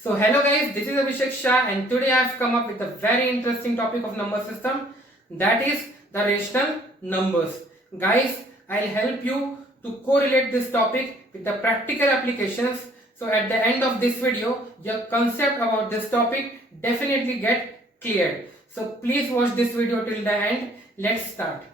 So hello guys, this is Abhishek Shah and today I have come up with a very interesting topic of number system, that is the rational numbers. Guys, I'll help you to correlate this topic with the practical applications. So at the end of this video, your concept about this topic definitely get cleared. So please watch this video till the end. Let's start.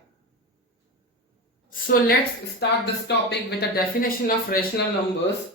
So let's start this topic with a definition of rational numbers.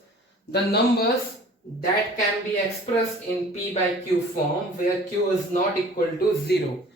The numbers that can be expressed in p by q form where q is not equal to 0.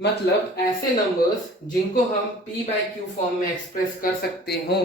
मतलब ऐसे numbers जिनको हम p by q form में express कर सकते हो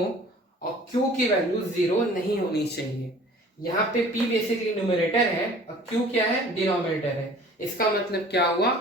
और q की वैल्यू 0 नहीं होनी चाहिए. यहाँ पे p बेसिकली न्यूमरेटर है और q क्या है, डिनोमिनेटर है. इसका मतलब क्या हुआ,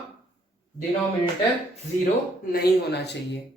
डिनोमिनेटर 0 नहीं होना चाहिए.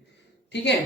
ठीक है.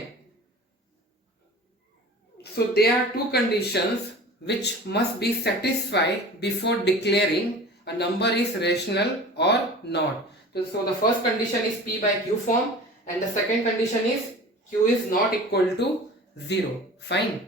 So there are two conditions which must be satisfied before declaring a number is rational or not. So the first condition is p by q form and the second condition is q is not equal to 0. Fine.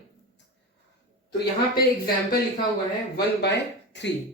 तो यहाँ पे example लिखा हुआ है 1/3.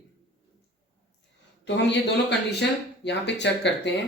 तो हम ये दोनों कंडीशन यहाँ पे चेक करते हैं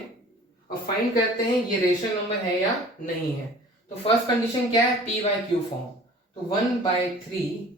और फाइंड करते हैं ये रेशनल नंबर है या नहीं है. तो फर्स्ट कंडीशन क्या है, p by q फॉर्म. तो 1/3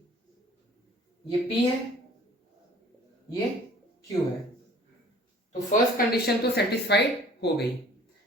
ये p है, ये q है. तो फर्स्ट कंडीशन तो सेटिस्फाइड हो गई.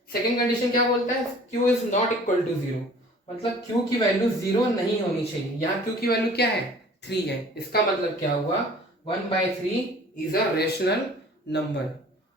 सेकंड कंडीशन क्या बोलता है, q is not equal to 0. मतलब q की वैल्यू 0 नहीं होनी चाहिए. यहाँ q की वैल्यू क्या है, 3 है. इसका मतलब क्या हुआ, 1/3 is a rational number.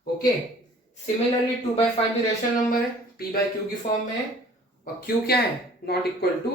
Okay. Similarly 2/5 भी रेशनल नंबर है, p by q की फॉर्म में है और q क्या है, नॉट इक्वल टू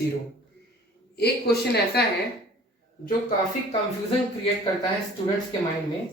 0. एक क्वेश्चन ऐसा है जो काफी कंफ्यूजन क्रिएट करता है स्टूडेंट्स के माइंड में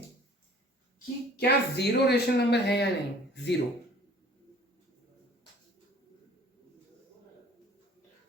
कि क्या 0 रेशनल नंबर है या नहीं. 0.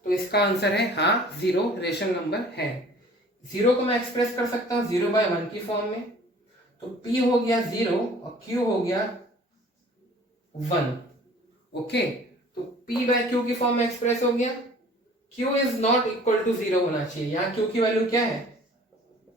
तो इसका आंसर है हाँ, 0 रेशनल नंबर है. 0 को मैं एक्सप्रेस कर सकता हूं 0/1 की फॉर्म में. तो p हो गया 0 और q हो गया 1. ओके. तो p by q की फॉर्म में एक्सप्रेस हो गया. q is not equal to 0 होना चाहिए. यहाँ q की वैल्यू क्या है,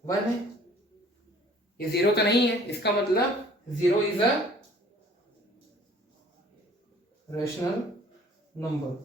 1 है. ये 0 तो नहीं है. इसका मतलब 0 is a rational number.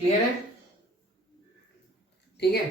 Clear है. ठीक है.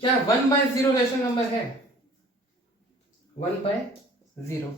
क्या 1/0 रेशनल नंबर है, 1/0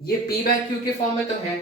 ये p by q के फॉर्म में तो है.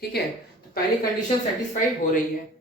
ठीक है. तो पहली कंडीशन सेटिस्फाइड हो रही है.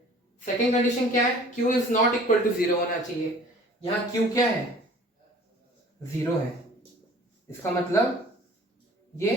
सेकेंड कंडीशन क्या है, q is not equal to 0 होना चाहिए. यहां q क्या है, 0 है. इसका मतलब ये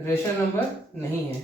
रेशनल नंबर नहीं है.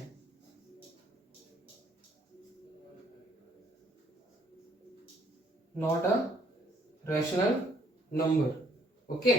Not a rational number. Okay.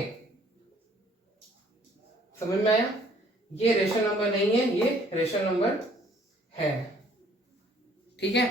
समझ में आया. ये रेशनल नंबर नहीं है, ये रेशनल नंबर है. ठीक है.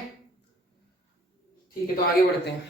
ठीक है. तो आगे बढ़ते हैं.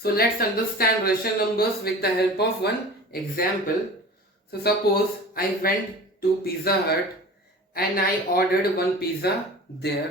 So let's understand rational numbers with the help of one example. So suppose I went to Pizza Hut and I ordered one pizza there.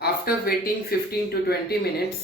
After waiting 15 to 20 minutes,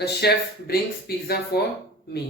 the chef brings pizza for me.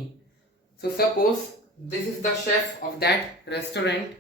So suppose this is the chef of that restaurant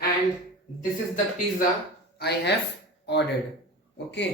and this is the pizza I have ordered. Okay.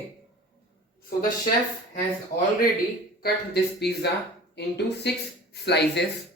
So the chef has already cut this pizza into 6 slices.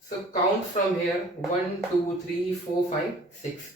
So count from here 1 2 3 4 5 6.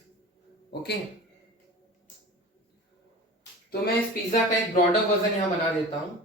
Okay. तो मैं इस pizza का एक broader version यहां बना देता हूं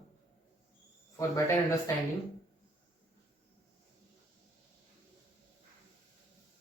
for better understanding.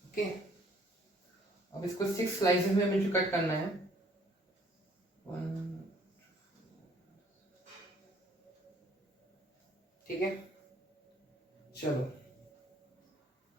Okay. अब इसको 6 स्लाइसेस में मुझे कट करना है. 1. ठीक है. चलो.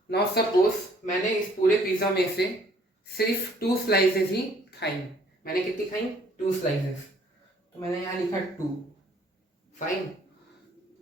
नाउ सपोज मैंने इस पूरे पिज्जा में से सिर्फ 2 स्लाइसेस ही खाई. मैंने कितनी खाई, 2 स्लाइसेस. तो मैंने यहां लिखा 2. Fine.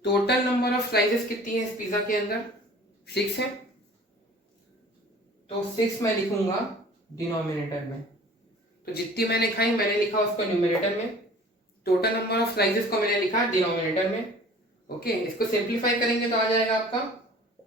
Total number of slices कितनी है इस पिज्जा के अंदर, 6 है. तो 6 मैं लिखूंगा डिनोमिनेटर में. तो जितनी मैंने खाई मैंने लिखा उसको न्यूमरेटर में. टोटल नंबर ऑफ स्लाइसेस को मैंने लिखा डिनोमिनेटर में. ओके, इसको सिंप्लीफाई करेंगे तो आ जाएगा आपका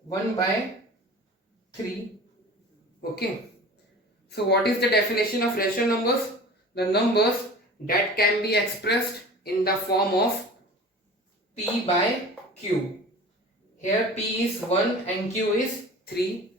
1/3. Okay, so what is the definition of rational numbers? The numbers that can be expressed in the form of p by q. Here p is 1 and q is 3.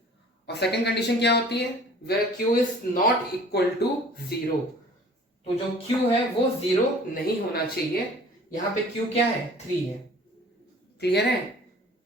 और second condition क्या होती है? where q is not equal to 0. तो जो q है वो 0 नहीं होना चाहिए. यहाँ पे q क्या है? 3 है. क्लियर है?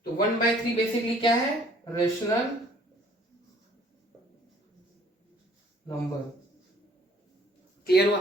तो 1/3 बेसिकली क्या है? Rational number. क्लियर हुआ?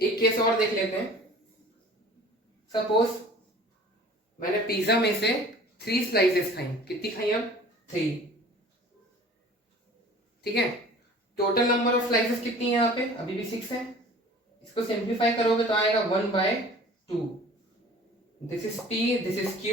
एक केस और देख लेते हैं. सपोज मैंने पिज्जा में से 3 स्लाइसेस खाई. कितनी खाई? अब 3. ठीक है. टोटल नंबर ऑफ स्लाइसेस कितनी है यहाँ पे? अभी भी 6 है. इसको सिंप्लीफाई करोगे तो आएगा 1/2. This is p, this is q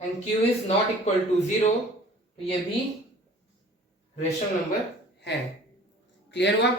and q is not equal to 0. तो ये भी रेशनल नंबर है. क्लियर हुआ?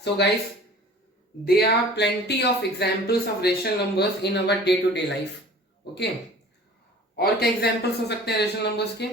So guys, there are plenty of examples of rational numbers in our day to day life. Okay, और क्या examples हो सकते हैं रेशनल नंबर्स के?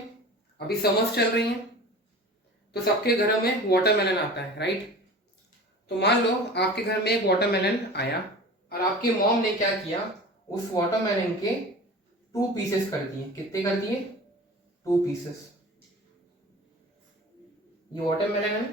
अभी समर्स चल रही हैं तो सबके घरों में वाटरमेलन आता है, राइट? तो मान लो आपके घर में एक वाटरमेलन आया और आपकी मॉम ने क्या किया, उस वाटरमेलन के 2 पीसेस कर दिए. कितने कर दिए? 2 पीसेस. ये वाटरमेलन है,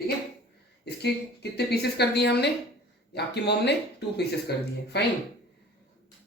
ठीक है. इसके कितने पीसेस कर दिए हमने? आपकी मॉम ने 2 पीसेस कर दिए. फाइन.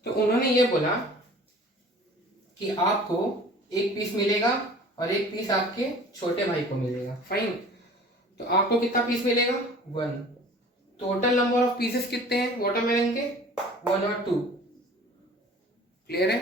तो उन्होंने ये बोला कि आपको 1 पीस मिलेगा और 1 पीस आपके छोटे भाई को मिलेगा. फाइन. तो आपको कितना पीस मिलेगा? 1. टोटल नंबर ऑफ पीसेस कितने हैं वाटरमेलन के? 1 और 2. क्लियर है?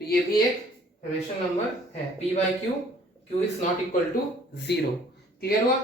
तो ये भी एक रेशनल नंबर है. p/q, q is not equal to 0. Clear हुआ?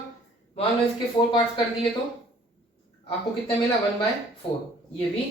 मान लो इसके 4 पार्ट्स कर दिए तो आपको कितना मिला? 1/4. ये भी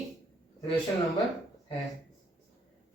रेशनल नंबर है.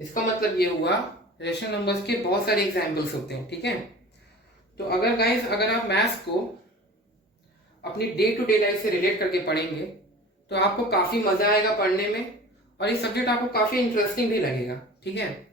इसका मतलब ये हुआ रेशनल नंबर्स के बहुत सारे एग्जांपल्स होते हैं. ठीक है. तो अगर गाइस, अगर आप मैथ्स को अपनी डे टू डे लाइफ से रिलेट करके पढ़ेंगे तो आपको काफी मजा आएगा पढ़ने में और ये सब्जेक्ट आपको काफी इंटरेस्टिंग भी लगेगा. ठीक है.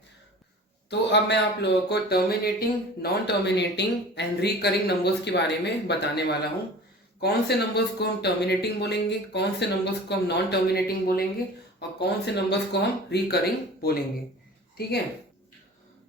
तो अब मैं आप लोगों को terminating, non terminating and recurring numbers के बारे में बताने वाला हूँ. कौन से नंबर्स को हम टर्मिनेटिंग बोलेंगे, कौन से नंबर्स को हम नॉन टर्मिनेटिंग बोलेंगे और कौन से नंबर्स को हम रिकरिंग बोलेंगे. ठीक है.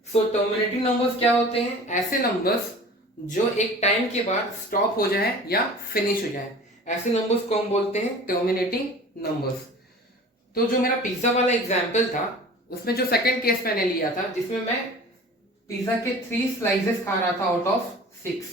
सो टर्मिनेटिंग नंबर्स क्या होते हैं? ऐसे नंबर्स जो एक टाइम के बाद स्टॉप हो जाए या फिनिश हो जाए, ऐसे नंबर्स को हम बोलते हैं टर्मिनेटिंग नंबर्स. तो जो मेरा पिज्जा वाला एग्जाम्पल था उसमें जो सेकंड केस मैंने लिया था जिसमें मैं पिज्जा के 3 स्लाइसेस खा रहा था आउट ऑफ 6,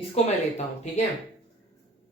इसको मैं लेता हूं. ठीक है.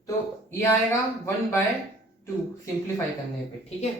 तो ये आएगा 1/2 सिंप्लीफाई करने पे. ठीक है.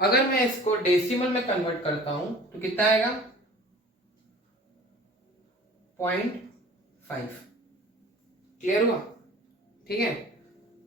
अगर मैं इसको डेसिमल में कन्वर्ट करता हूं तो कितना आएगा? 0.5. क्लियर हुआ? ठीक है.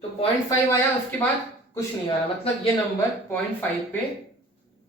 तो 0.5 आया, उसके बाद कुछ नहीं आ रहा, मतलब ये नंबर 0.5 पे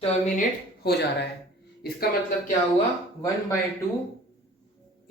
टर्मिनेट हो जा रहा है. इसका मतलब क्या हुआ? 1/2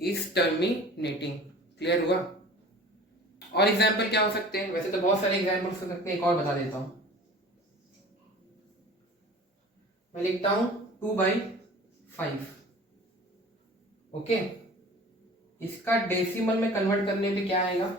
इज टर्मिनेटिंग. क्लियर हुआ? और एग्जाम्पल क्या हो सकते हैं? वैसे तो बहुत सारे एग्जाम्पल्स हो सकते हैं. एक और बता देता हूं. मैं लिखता हूं 2/5. ओके. इसका डेसिमल में कन्वर्ट करने पे क्या आएगा?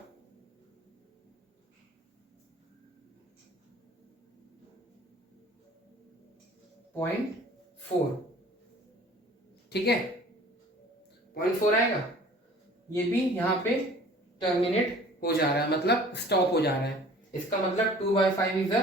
0.4. ठीक है. 0.4 आएगा. ये भी यहां पे टर्मिनेट हो जा रहा है, मतलब स्टॉप हो जा रहा है. इसका मतलब 2/5 is a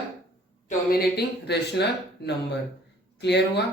terminating rational number. Clear हुआ?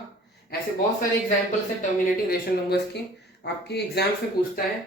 ऐसे बहुत सारे एग्जाम्पल्स हैं टर्मिनेटिंग रेशनल नंबर्स के. आपके एग्जाम्स में पूछता है,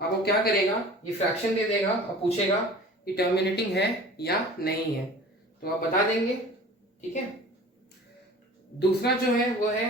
आपको क्या करेगा, ये फ्रैक्शन दे देगा और पूछेगा कि टर्मिनेटिंग है या नहीं है, तो आप बता देंगे. ठीक है. दूसरा जो है वो है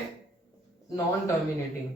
नॉन टर्मिनेटिंग.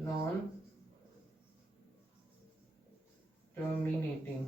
नॉन टर्मिनेटिंग,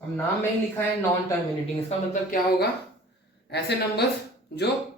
अब नाम में ही लिखा है नॉन टर्मिनेटिंग. इसका मतलब क्या होगा? ऐसे नंबर्स जो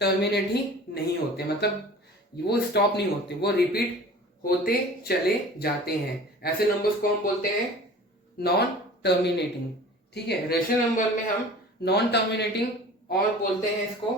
टर्मिनेट ही नहीं होते, मतलब वो स्टॉप नहीं होते, वो रिपीट होते चले जाते हैं. ऐसे नंबर्स को हम बोलते हैं नॉन टर्मिनेटिंग. ठीक है. रेशनल नंबर में हम नॉन टर्मिनेटिंग और बोलते हैं इसको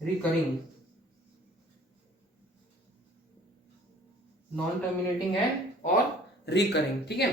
रिकरिंग, नॉन टर्मिनेटिंग एंड और रिकरिंग। ठीक है,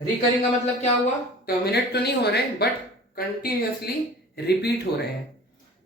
रिकरिंग का मतलब क्या हुआ, टर्मिनेट तो नहीं हो रहे बट कंटिन्यूअसली रिपीट हो रहे हैं।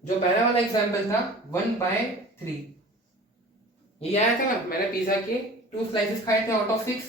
जो पहला वाला एग्जांपल था 1/3, ये आया था ना, मैंने पिज्जा के 2 स्लाइसेस खाए थे आउट ऑफ 6,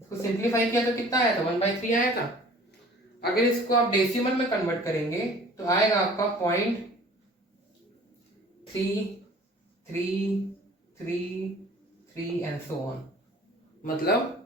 इसको सिंप्लीफाई किया तो कितना आया था, 1/3 आया था। अगर इसको आप डेसिमल में कन्वर्ट करेंगे तो आएगा आपका 0.333 एंड सो ऑन। मतलब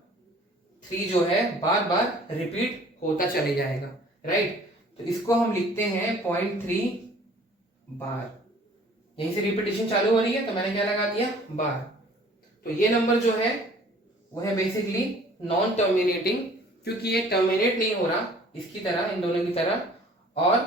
3 जो है बार बार रिपीट होता चले जाएगा, राइट। तो इसको हम लिखते हैं 0.3 बार, यहीं से रिपीटेशन चालू हो रही है तो मैंने क्या लगा दिया, बार। तो ये नंबर जो है वो है बेसिकली नॉन टर्मिनेटिंग, क्योंकि ये टर्मिनेट नहीं हो रहा इसकी तरह, इन दोनों की तरह, और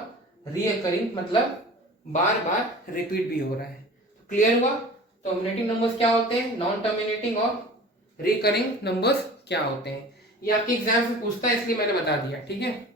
रीअकरिंग मतलब बार बार रिपीट भी हो रहा है। क्लियर हुआ। टर्मिनेटिंग नंबर्स क्या होते हैं, नॉन टर्मिनेटिंग, और रिकरिंग नंबर्स क्या होते हैं। ये आपके एग्जाम में पूछता है इसलिए मैंने बता दिया, ठीक है।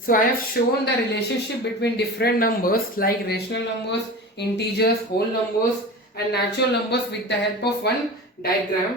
So I have shown the relationship between different numbers like rational numbers, integers, whole numbers and natural numbers with the help of one diagram.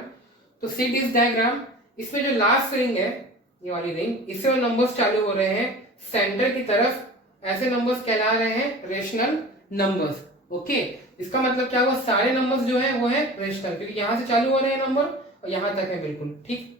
तो see this diagram, इसमें जो लास्ट रिंग है, ये वाली रिंग, इससे वो नंबर्स चालू हो रहे हैं सेंटर की तरफ, ऐसे नंबर्स कहला रहे हैं रेशनल नंबर्स। ओके, इसका मतलब क्या हुआ, सारे नंबर्स जो है वो है रेशनल, क्योंकि यहां से चालू हो रहे हैं नंबर और यहां तक है, बिल्कुल ठीक।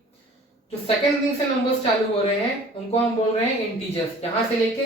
जो सेकंड रिंग से नंबर्स चालू हो रहे हैं उनको हम बोल रहे हैं इंटीजर्स, यहां से लेके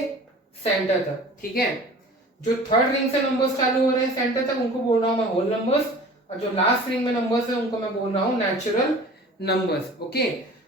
सेंटर तक, ठीक है। जो थर्ड रिंग से नंबर्स चालू हो रहे हैं सेंटर तक उनको बोल रहा हूं मैं होल नंबर्स, और जो लास्ट रिंग में नंबर्स है उनको मैं बोल रहा हूं नेचुरल नंबर्स। ओके,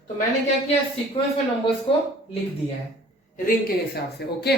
तो मैंने क्या किया, सीक्वेंस में नंबर्स को लिख दिया है रिंग के हिसाब से। ओके,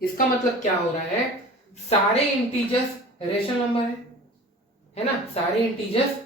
इसका मतलब क्या हो रहा है, सारे इंटीजर्स रेशनल नंबर है ना, सारे इंटीजर्स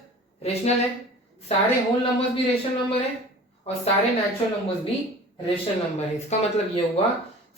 रेशनल है, सारे होल नंबर्स भी रेशनल नंबर है, और सारे नेचुरल नंबर्स भी रेशनल नंबर है। इसका मतलब ये हुआ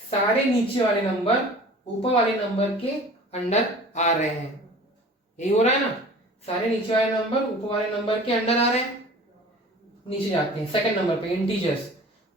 सारे नीचे वाले नंबर ऊपर वाले नंबर के अंडर आ रहे हैं, यही हो रहा है ना, सारे नीचे वाले नंबर ऊपर वाले नंबर के अंडर आ रहे हैं, नीचे जाते हैं सेकंड नंबर पे इंटीजर्स।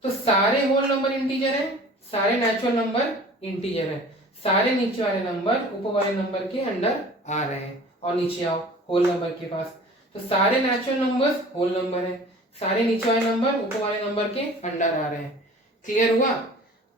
तो सारे होल नंबर इंटीजर है, सारे नेचुरल नंबर इंटीजर है, सारे नीचे वाले नंबर ऊपर वाले नंबर के अंडर आ रहे हैं, और नीचे आओ होल नंबर के पास, तो सारे नेचुरल नंबर्स होल नंबर है, सारे नीचे वाले नंबर ऊपर वाले नंबर के अंडर आ रहे हैं। क्लियर हुआ।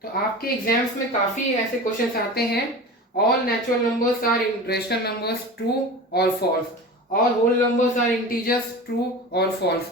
तो आपके एग्जाम्स में काफी ऐसे क्वेश्चंस आते हैं, all natural numbers are rational numbers, true और false, all whole numbers are integers, true और फॉल्स।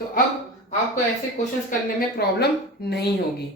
तो अब आपको ऐसे क्वेश्चंस करने में प्रॉब्लम नहीं होगी।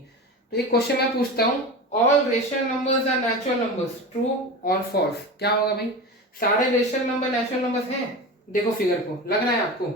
तो एक क्वेश्चन मैं पूछता हूं, all rational numbers are natural numbers, true और फॉल्स, क्या होगा भाई, सारे रेशनल नंबर नेचुरल नंबर्स हैं, देखो फिगर को, लग रहा है आपको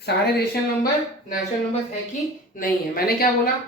सारे रेशनल नंबर नेचुरल नंबर्स है कि नहीं है। मैंने क्या बोला,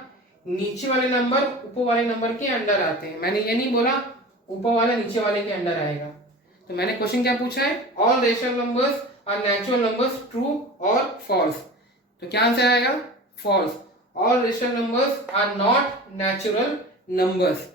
नीचे वाले नंबर ऊपर वाले नंबर के अंडर आते हैं, मैंने ये नहीं बोला ऊपर वाला नीचे वाले के अंडर आएगा। तो मैंने क्वेश्चन क्या पूछा है, all rational numbers are natural numbers, true और फॉल्स। तो क्या आंसर आएगा, false. All rational numbers are not natural numbers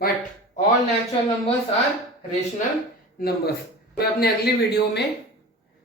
but all natural numbers are rational numbers. मैं अपने अगले वीडियो में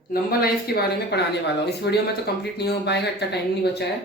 नंबर लाइन्स के बारे में पढ़ाने वाला हूँ। इस वीडियो में तो कंप्लीट नहीं हो पाएगा, इतना टाइम नहीं बचा है,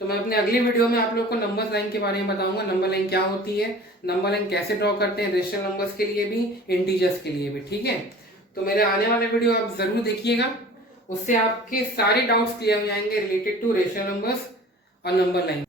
तो मैं अपने अगले वीडियो में आप लोग को नंबर लाइन के बारे में बताऊंगा, नंबर लाइन क्या होती है, नंबर लाइन कैसे ड्रॉ करते हैं, रेशनल नंबर्स के लिए भी, इंटीजर्स के लिए भी, ठीक है। तो मेरे आने वाले वीडियो आप जरूर देखिएगा, उससे आपके सारे डाउट्स क्लियर हो जाएंगे रिलेटेड टू रेशनल नंबर्स और number line.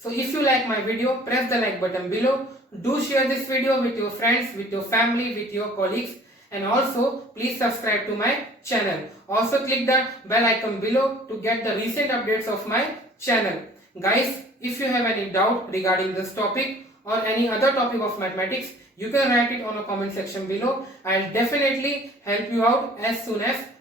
So if you like my video, press the like button below. Do share this video with your friends, with your family, with your colleagues, and also please subscribe to my channel. Also click the bell icon below to get the recent updates of my channel. Guys, if you have any doubt regarding this topic or any other topic of mathematics, you can write it on a comment section below. I'll definitely help you out as soon as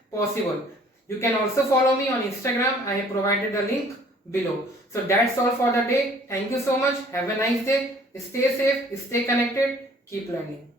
possible. You can also follow me on Instagram. I have provided the link below. So that's all for the day. Thank you so much. Have a nice day. Stay safe, stay connected, keep learning.